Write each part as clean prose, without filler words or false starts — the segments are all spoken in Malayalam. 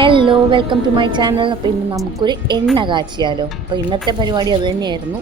Hello, welcome to my channel. അപ്പോൾ ഇന്ന് നമുക്കൊരു എണ്ണ കാച്ചിയാലോ. അപ്പോൾ ഇന്നത്തെ പരിപാടി അത് തന്നെയായിരുന്നു.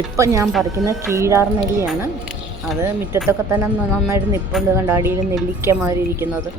ഇപ്പം ഞാൻ പറിക്കുന്ന കീഴാർ നെല്ലിയാണ്. അത് മുറ്റത്തൊക്കെ തന്നെ നന്നായിട്ട് നിൽപ്പുണ്ട്. കണ്ട അടിയിൽ നെല്ലിക്ക മാതിരി ഇരിക്കുന്നത്.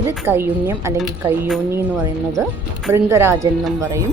ഇത് കയ്യുണ്യം അല്ലെങ്കിൽ കയ്യൂന്നി എന്ന് പറയുന്നത് ഭൃംഗരാജൻ എന്നും പറയും.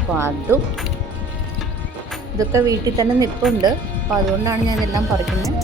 അപ്പോൾ അതും ഇതൊക്കെ വീട്ടിൽ തന്നെ നിൽപ്പുണ്ട്. അപ്പോൾ അതുകൊണ്ടാണ് ഞാനെല്ലാം പറിക്കുന്നത്.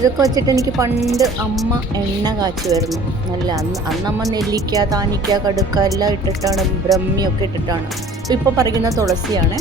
ഇതൊക്കെ വെച്ചിട്ട് എനിക്ക് പണ്ട് അമ്മ എണ്ണ കാച്ചുമായിരുന്നു. നല്ല അന്നമ്മ നെല്ലിക്ക, താനിക്ക, കടുക്ക എല്ലാം ഇട്ടിട്ടാണ്, ബ്രഹ്മിയൊക്കെ ഇട്ടിട്ടാണ്. ഇപ്പോൾ പറിക്കുന്ന തുളസിയാണ്.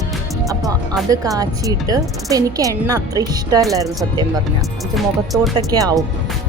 അപ്പോൾ അത് കാച്ചിയിട്ട്, അപ്പോൾ എനിക്ക് എണ്ണ അത്ര ഇഷ്ടമല്ലായിരുന്നു സത്യം പറഞ്ഞാൽ. എന്നുവെച്ചാൽ മുഖത്തോട്ടൊക്കെ ആവും.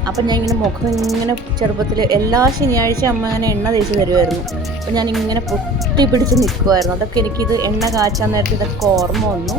അപ്പം ഞാൻ ഇങ്ങനെ മുഖം ഇങ്ങനെ ചെറുപ്പത്തിൽ എല്ലാ ശനിയാഴ്ച അമ്മ അങ്ങനെ എണ്ണ തേച്ച് തരുമായിരുന്നു. അപ്പോൾ ഞാനിങ്ങനെ പൊട്ടി പിടിച്ച് നിൽക്കുമായിരുന്നു. അതൊക്കെ എനിക്കിത് എണ്ണ കാച്ചാൻ നേരത്തെ ഇതൊക്കെ ഓർമ്മ വന്നു.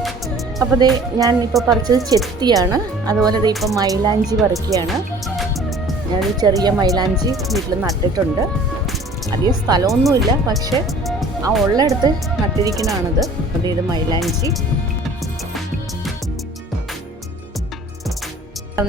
അപ്പോൾ ദേ ഞാനിപ്പോൾ പറിച്ചത് ചെത്തിയാണ്. അതുപോലെ ദേ ഇപ്പോൾ മൈലാഞ്ചി പറിക്കുകയാണ്. ഞാനൊരു ചെറിയ മൈലാഞ്ചി വീട്ടിൽ നട്ടിട്ടുണ്ട്. അധികം സ്ഥലമൊന്നുമില്ല, പക്ഷേ ആ ഉള്ളിടത്ത് നട്ടിരിക്കുന്നതാണിത്. അപ്പോൾ ഇത് മൈലാഞ്ചി.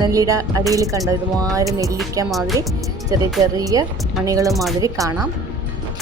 നെല്ലിയുടെ അടിയിൽ കണ്ടോ, ഇതുമാതിരി നെല്ലിക്ക മാതിരി ചെറിയ ചെറിയ മണികൾ മാതിരി കാണാം.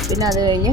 പിന്നെ അത് കഴിഞ്ഞ്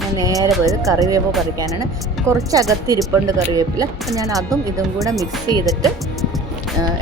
ഞാൻ നേരെ പോയത് കറിവേപ്പ് പറിക്കാനാണ്. കുറച്ച് അകത്തിരിപ്പുണ്ട് കറിവേപ്പില. അപ്പം ഞാൻ അതും ഇതും കൂടെ മിക്സ് ചെയ്തിട്ട്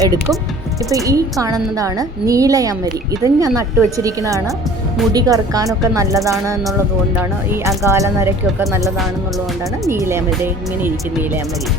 എടുക്കും. ഇപ്പോൾ ഈ കാണുന്നതാണ് നീലയമരി. ഇതും ഞാൻ നട്ടുവച്ചിരിക്കുന്നതാണ്. മുടി കറുക്കാനൊക്കെ നല്ലതാണ് എന്നുള്ളത് കൊണ്ടാണ്, ഈ അകാല നരയ്ക്കൊക്കെ നല്ലതാണെന്നുള്ളത് കൊണ്ടാണ് നീലയമരി ഇങ്ങനെ ഇരിക്കും. നീലയമരി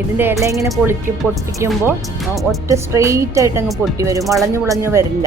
ഇതിൻ്റെ ഇല ഇങ്ങനെ പൊട്ടിക്കുമ്പോൾ ഒറ്റ സ്ട്രെയിറ്റ് ആയിട്ട് അങ്ങ് പൊട്ടി വരും, വളഞ്ഞു വരില്ല.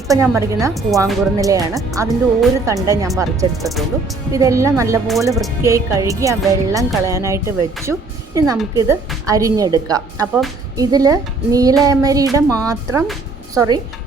ഇപ്പം ഞാൻ പറിക്കുന്ന പൂവാങ്കുറുനിലയാണ്. അതിൻ്റെ ഒരു തണ്ട ഞാൻ പറിച്ചെടുത്തിട്ടുള്ളൂ. ഇതെല്ലാം നല്ലപോലെ വൃത്തിയായി കഴുകി ആ വെള്ളം കളയാനായിട്ട് വെച്ചു. ഇനി നമുക്കിത് അരിഞ്ഞെടുക്കാം. അപ്പം ഇതിൽ നീലയമരിയുടെ മാത്രം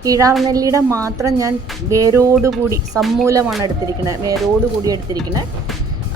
കീഴാർനെല്ലിയുടെ മാത്രം ഞാൻ വേരോടുകൂടി സമൂലമാണ് എടുത്തിരിക്കുന്നത്, വേരോടുകൂടി എടുത്തിരിക്കുന്നത്.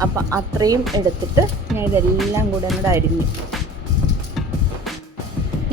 അപ്പം അത്രയും എടുത്തിട്ട് ഞാൻ ഇതെല്ലാം കൂടെ അങ്ങോട്ട് അരിഞ്ഞു.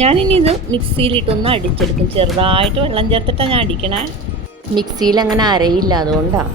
ഞാനിനി ഇത് മിക്സിയിലിട്ടൊന്ന് അടിച്ചെടുക്കും. ചെറുതായിട്ട് വെള്ളം ചേർത്തിട്ടാണ് ഞാൻ അടിക്കണേ. മിക്സിയിൽ അങ്ങനെ അരയില്ല, അതുകൊണ്ടാണ്.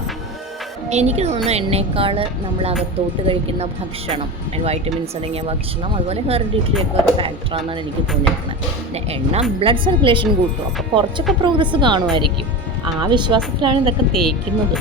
എനിക്ക് തോന്നുന്നു എണ്ണയേക്കാൾ നമ്മൾ അകത്തോട്ട് കഴിക്കുന്ന ഭക്ഷണം, വൈറ്റമിൻസ് അടങ്ങിയ ഭക്ഷണം, അതുപോലെ ഹെറിഡിറ്ററി ഒക്കെ ഒരു ഫാക്ടറാണെന്നാണ് എനിക്ക് തോന്നിയിരിക്കുന്നത്. പിന്നെ എണ്ണ ബ്ലഡ് സർക്കുലേഷൻ കൂട്ടും, അപ്പോൾ കുറച്ചൊക്കെ പ്രോഗ്രസ് കാണുമായിരിക്കും. ആ വിശ്വാസത്തിലാണ് ഇതൊക്കെ തേക്കുന്നത്.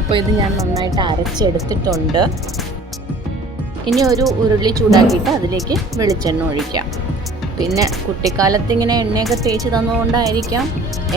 അപ്പോൾ ഇത് ഞാൻ നന്നായിട്ട് അരച്ചെടുത്തിട്ടുണ്ട്. ഇനി ഒരു ഉരുളി ചൂടാക്കിയിട്ട് അതിലേക്ക് വെളിച്ചെണ്ണ ഒഴിക്കാം. പിന്നെ കുട്ടിക്കാലത്ത് ഇങ്ങനെ എണ്ണയൊക്കെ തേച്ച് തന്നുകൊണ്ടായിരിക്കാം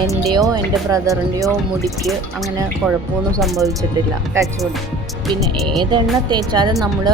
എൻ്റെയോ എൻ്റെ ബ്രദറിൻ്റെയോ മുടിക്ക് അങ്ങനെ കുഴപ്പമൊന്നും സംഭവിച്ചിട്ടില്ല, ടച്ച് വുഡ്. പിന്നെ ഏതെണ്ണ തേച്ചാലും നമ്മൾ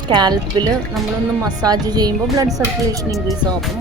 സ്കാൽപ്പിൽ നമ്മളൊന്ന് മസാജ് ചെയ്യുമ്പോൾ ബ്ലഡ് സർക്കുലേഷൻ ഇൻക്രീസ് ആവും. അപ്പം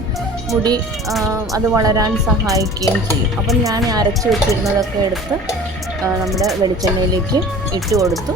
മുടി അത് വളരാൻ സഹായിക്കുകയും ചെയ്യും. അപ്പം ഞാൻ അരച്ച് വെച്ചിരുന്നതൊക്കെ എടുത്ത് നമ്മുടെ വെളിച്ചെണ്ണയിലേക്ക് ഇട്ട് കൊടുത്തു.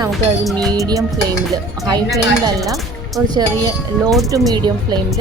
നമുക്കത് മീഡിയം ഫ്ലെയിമിൽ, ഹൈ ഫ്ലെയിമിലല്ല, ഒരു ചെറിയ ലോ ടു മീഡിയം ഫ്ലെയിമിൽ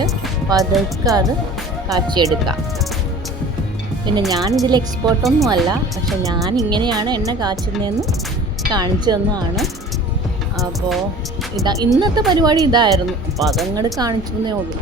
പതുക്കെ അത് കാച്ചിയെടുക്കാം. പിന്നെ ഞാനിതിൽ എക്സ്പേർട്ടൊന്നും അല്ല, പക്ഷെ ഞാൻ ഇങ്ങനെയാണ് എണ്ണ കാച്ചുന്നതെന്ന് കാണിച്ചു തന്നതാണ്. അപ്പോൾ ഇന്നത്തെ പരിപാടി ഇതായിരുന്നു. അപ്പോൾ അതങ്ങോട്ട് കാണിച്ചു തന്നേ ഉള്ളൂ.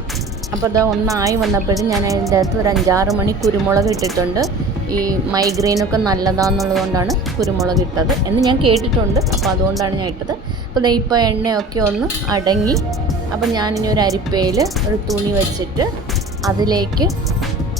അപ്പോൾ അത് ഒന്നായി വന്നപ്പോഴും ഞാൻ അതിൻ്റെ അകത്ത് ഒരു 5-6 മണി കുരുമുളക് ഇട്ടിട്ടുണ്ട്. ഈ മൈഗ്രെയിനൊക്കെ നല്ലതാണെന്നുള്ളത് കൊണ്ടാണ് കുരുമുളക് ഇട്ടത് എന്ന് ഞാൻ കേട്ടിട്ടുണ്ട്. അപ്പോൾ അതുകൊണ്ടാണ് ഞാൻ ഇട്ടത്. അപ്പോൾ ഇപ്പോൾ എണ്ണയൊക്കെ ഒന്ന് അടങ്ങി. അപ്പം ഞാനിനി ഒരു അരിപ്പയിൽ ഒരു തുണി വെച്ചിട്ട് അതിലേക്ക്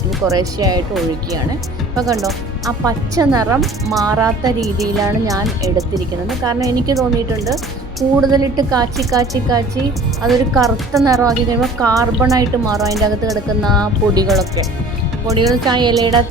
ഇത് കുറേശ്ശെയായിട്ട് ഒഴിക്കുകയാണ്. അപ്പോൾ കണ്ടോ, ആ പച്ച നിറം മാറാത്ത രീതിയിലാണ് ഞാൻ എടുത്തിരിക്കുന്നത്. കാരണം എനിക്ക് തോന്നിയിട്ടുണ്ട് കൂടുതലിട്ട് കാച്ചി അതൊരു കറുത്ത നിറമാക്കി കഴിയുമ്പോൾ കാർബണായിട്ട് മാറും. അതിൻ്റെ അകത്ത് കിടക്കുന്ന ആ പൊടികൾ ആ ഇലയുടെ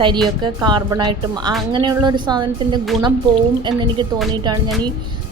തരിയൊക്കെ കാർബണായിട്ട് അങ്ങനെയുള്ള ഒരു സാധനത്തിൻ്റെ ഗുണം പോവും എന്നെനിക്ക് തോന്നിയിട്ടാണ് ഞാൻ ഈ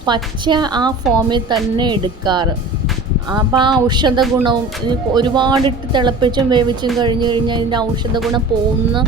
പച്ച ആ ഫോമിൽ തന്നെ എടുക്കാറ്. അപ്പോൾ ആ ഔഷധ ഗുണവും ഒരുപാടിട്ട് തിളപ്പിച്ചും വേവിച്ചും കഴിഞ്ഞ് കഴിഞ്ഞാൽ ഇതിൻ്റെ ഔഷധ ഗുണം പോകുമെന്ന്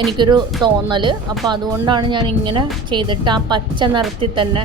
എനിക്കൊരു തോന്നൽ. അപ്പോൾ അതുകൊണ്ടാണ് ഞാൻ ഇങ്ങനെ ചെയ്തിട്ട് ആ പച്ച നിറത്തിൽ തന്നെ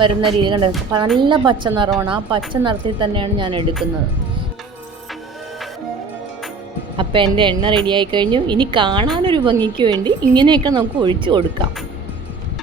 വരുന്ന രീതി കണ്ടത്. നല്ല പച്ച നിറമാണ്, ആ പച്ച നിറത്തിൽ തന്നെയാണ് ഞാൻ എടുക്കുന്നത്. അപ്പോൾ എൻ്റെ എണ്ണ റെഡിയായി കഴിഞ്ഞു. ഇനി കാണാനൊരു ഭംഗിക്ക് വേണ്ടി ഇങ്ങനെയൊക്കെ നമുക്ക് ഒഴിച്ചു കൊടുക്കാം.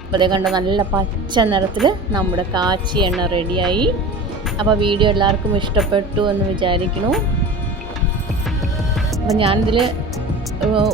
അപ്പോൾ അതേ കണ്ട നല്ല പച്ച നിറത്തിൽ നമ്മുടെ കാച്ചി എണ്ണ റെഡിയായി. അപ്പോൾ വീഡിയോ എല്ലാവർക്കും ഇഷ്ടപ്പെട്ടു എന്ന് വിചാരിക്കുന്നു. അപ്പോൾ ഞാനിതിൽ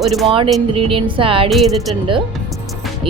ഒരുപാട് ഇൻഗ്രീഡിയൻസ് ആഡ് ചെയ്തിട്ടുണ്ട്.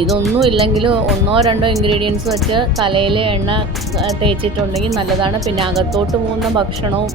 ഇതൊന്നും ഇല്ലെങ്കിൽ 1-2 ഇൻഗ്രീഡിയൻസ് വെച്ച് തലയിൽ എണ്ണ തേച്ചിട്ടുണ്ടെങ്കിൽ നല്ലതാണ്. പിന്നെ അകത്തോട്ട് പോകുന്ന ഭക്ഷണവും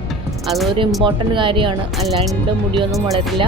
അതൊരു ഇമ്പോർട്ടൻ്റ് കാര്യമാണ്. അല്ലാണ്ട് മുടിയൊന്നും വളരില്ല.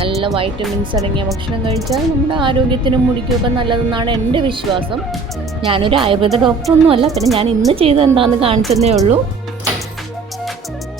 നല്ല വൈറ്റമിൻസ് അടങ്ങിയ ഭക്ഷണം കഴിച്ചാൽ നമ്മുടെ ആരോഗ്യത്തിനും മുടിക്കുമൊക്കെ നല്ലതെന്നാണ് എൻ്റെ വിശ്വാസം. ഞാനൊരു ആയുർവേദ ഡോക്ടറൊന്നുമല്ല, പിന്നെ ഞാൻ ഇന്ന് ചെയ്തത് എന്താണെന്ന് കാണിച്ചതേ ഉള്ളൂ.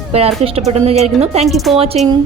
അപ്പോൾ എല്ലാവർക്കും ഇഷ്ടപ്പെട്ടെന്ന് വിചാരിക്കുന്നു. Thank you for watching.